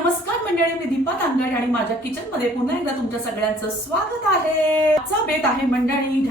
नमस्कार मंडळी, मी दीपा तांगड आणि माझ्या किचन मध्ये पुन्हा एकदा तुमच्या सगळ्यांचं स्वागत आहे। आजचा बेत आहे मंडळी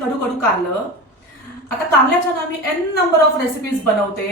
कडू कडू कारलं। आता कारल्याच्या ना मी n नंबर ऑफ रेसिपीज बनवते।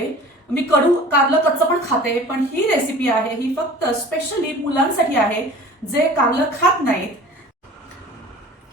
मी कडू कारलं कच्चं पण खाते, पण ही रेसिपी आहे ही फक्त स्पेशली मुलांसाठी आहे जे कारलं खात नाहीत।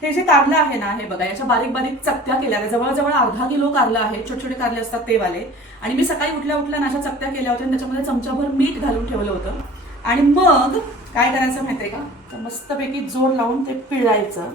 हे जे कारलं आहे ना, हे बघा, याच्या बारीक बारीक चकत्या केल्या, जवळजवळ अर्धा किलो कारलं आहे। छोटे छोटे कारले असतात ते वाले। आणि मी सकाळी उठल्या उठल्या अशा चकत्या केल्या होत्या, त्याच्यामध्ये चमचाभर मीठ घालून ठेवलं होतं। आणि मग काय करायचं माहितीये का, तर मस्तपैकी जोर लावून ते पिळायचं।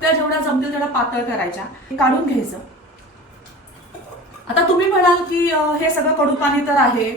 त्या जेवढ्या जमतील तेवढ्या पातळ करायच्या, काढून घ्यायचं। आता तुम्ही म्हणाल की हे सगळं कडू पाणी तर आहे,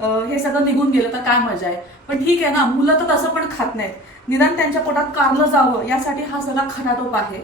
हे सगळं निघून गेलं तर काय मजा आहे। पण ठीक आहे ना, मुलं तर तसं पण खात नाहीत, निदान त्यांच्या पोटात कारलं जावं यासाठी हा सगळा खटाटोप आहे।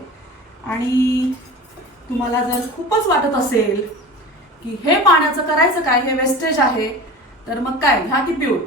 आणि तुम्हाला जर खूपच वाटत असेल की हे पाण्याचं करायचं काय, हे वेस्टेज आहे, तर मग काय, घ्या की पिऊन,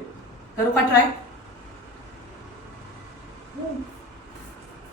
करू का ट्राय?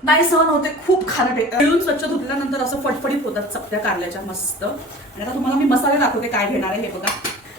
नाही सहन होते, खूप खारट आहे। पिळून स्वच्छ धुतल्यानंतर असं फटफडीत होतात चपट्या कारल्याच्या मस्त। आणि आता तुम्हाला मी मसाले दाखवते काय घेणार आहे। हे बघा,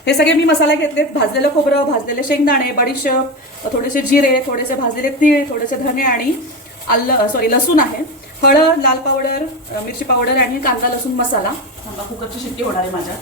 हे सगळे मी मसाले घेतलेत। भाजलेलं खोबरं, भाजलेले शेंगदाणे, बडीशेप, थोडेसे जिरे, थोडेसे भाजलेले तीळ, थोडेसे धने आणि लसूण आहे। हळद, लाल पावडर, मिरची पावडर आणि कांदा लसूण मसाला। कुकरची शिट्टी होणार आहे माझ्या।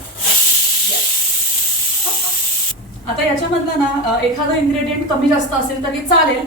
आता याच्यामधला ना एखादा इन्ग्रेडियंट कमी जास्त असेल तरी चालेल।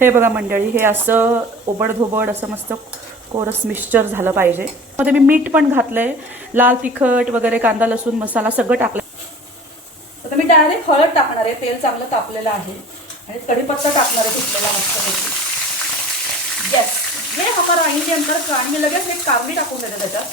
हे बघा मंडळी, हे असं ओबडधोबड असं मस्त कोरस मिक्सचर झालं पाहिजे। मध्ये मी मीठ पण घातलंय, लाल तिखट वगैरे, कांदा लसूण मसाला सगळं टाकलं। आता मी डायरेक्ट हळद टाकणार आहे, तेल चांगलं तापलेलं आहे, आणि कढीपत्ता टाकणार आहे घेतलेला मस्तपैकी। येस, हे हका राहिल्यानंतर आणि मी लगेच एक कारली टाकून देते त्याच्यात।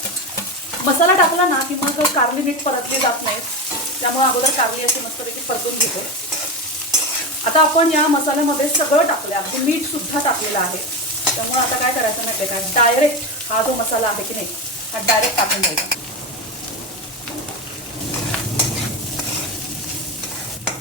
मसाला टाकला ना की मग कारली नीट परतली जात नाही, त्यामुळे अगोदर कारली अशी मस्तपैकी परतून घेतो। आता आपण या मसाल्यामध्ये सगळं टाकलं, अगदी मीठ सुद्धा टाकलेलं आहे। त्यामुळे आता काय करायचं माहिती आहे का, डायरेक्ट हा जो मसाला आहे की नाही, हा डायरेक्ट टाकून द्यायचा।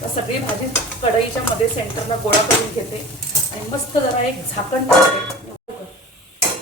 तर सगळी भाजी कढईच्या मध्ये सेंटरला गोळा करून घेते आणि मस्त जरा एक झाकण टाकते।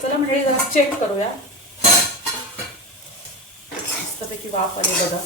चला म्हणजे जरा चेक करूया, मस्तपैकी वाफ आली बघा।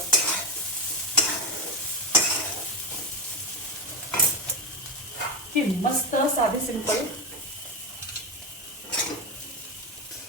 की मस्त साधी सिंपल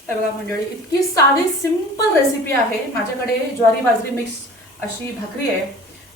बघा मंडळी, इतकी साधी सिंपल रेसिपी आहे। माझ्याकडे ज्वारी बाजरी मिक्स अशी भाकरी आहे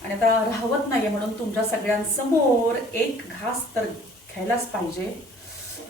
आणि आता राहवत नाहीये, म्हणून तुमच्या सगळ्यांसमोर एक घास तर घ्यायलाच पाहिजे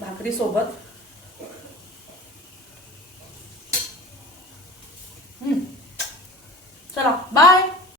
भाकरी सोबत। चला बाय।